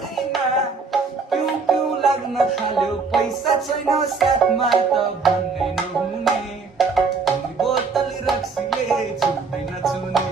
पिउ पिउ लाग्न थाल्यो पैसा छैन साथमा त भन्ने नहुने बोतल रक्सीले छुट्दैन छुने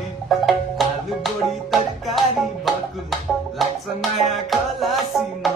आलु बढी तरकारी भएको लाग्छ माया खलासीमा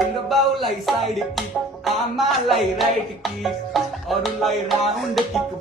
तेरो बाउलाई साइड किक आमालाई राइट किक अरूलाई राउन्ड किक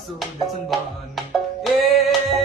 सोध्छन् भने ए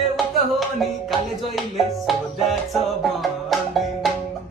उ त हो नि काले जहिले सोध्छ भनिदिनु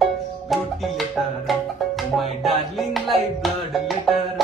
ब्युटी लेटर माई डार्लिङलाई blood letter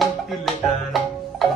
beauty letter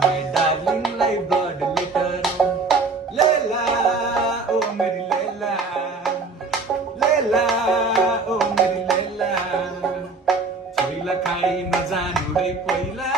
my डार्लिङलाई ब्लड लेटर लेला ओ मेरी लेला लेला ओ मेरी लेला छोइला खाइ नजानु है पहिला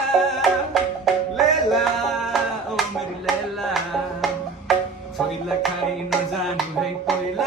छोइला खाइ नजानु है पहिला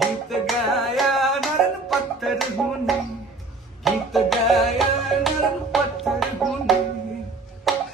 गीत गाया नरन पत्थर हुने गीत गाया नरन पत्थर हुने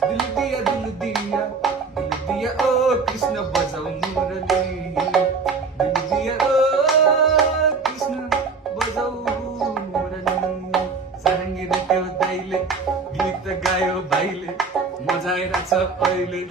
दिल दिया ओ कृष्ण बजाऊ मुरली दिल दिया ओ कृष्ण बजाऊ मुरली सारङ्गी रेट्यो दाइले गीत गायो भाइले मजा आइरहेछ अहिले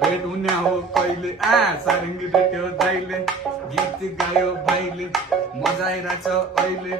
भेट हुने हो कहिले सारङ्गी भेट्यो दाइले गीत गायो भाइले मजा आइरहेछ अहिले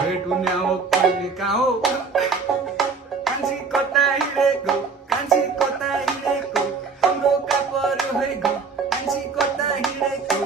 भेट हुने हो कहिले कहाँ हो कान्छी कता हिँडेको कान्छी कता हिँडेको हाम्रो कापरो है गो कान्छी कता हिँडेको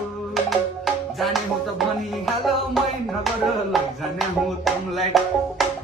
जाने हो त भनिहाल मै नगर लैजाने हो तमलाई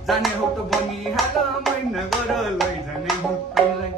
जाने हो त भनिहाल मै नगर लैजाने हो तमलाई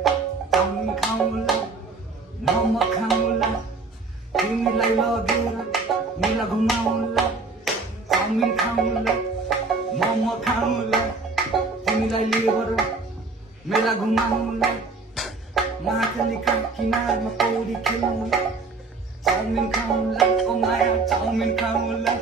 चाउमिन खाउँला मोमो खाउँला तिमीलाई लगेर मेला घुमाउँला चाउमिन खाउँला मोमो खाउँला तिमीलाई लिएर मेला घुमाउँला महाकालीका किनारमा पौडी खेलौँला चाउमिन खाउँला ओ माया चाउमिन खाउँला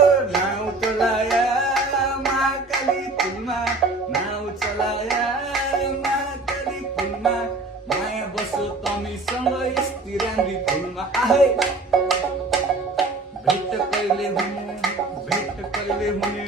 ओ नाउ चलाया महाकाली पुलमा नाउ चलाया महाकाली पुलमा माया बसो तमीसँग यस्ती राम्री फुलमा आहै भेट कहिले हुने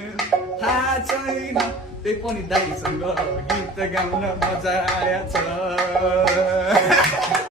थाहा छैन त्यही पनि दाइसँग गीत गाउन मजा आएछ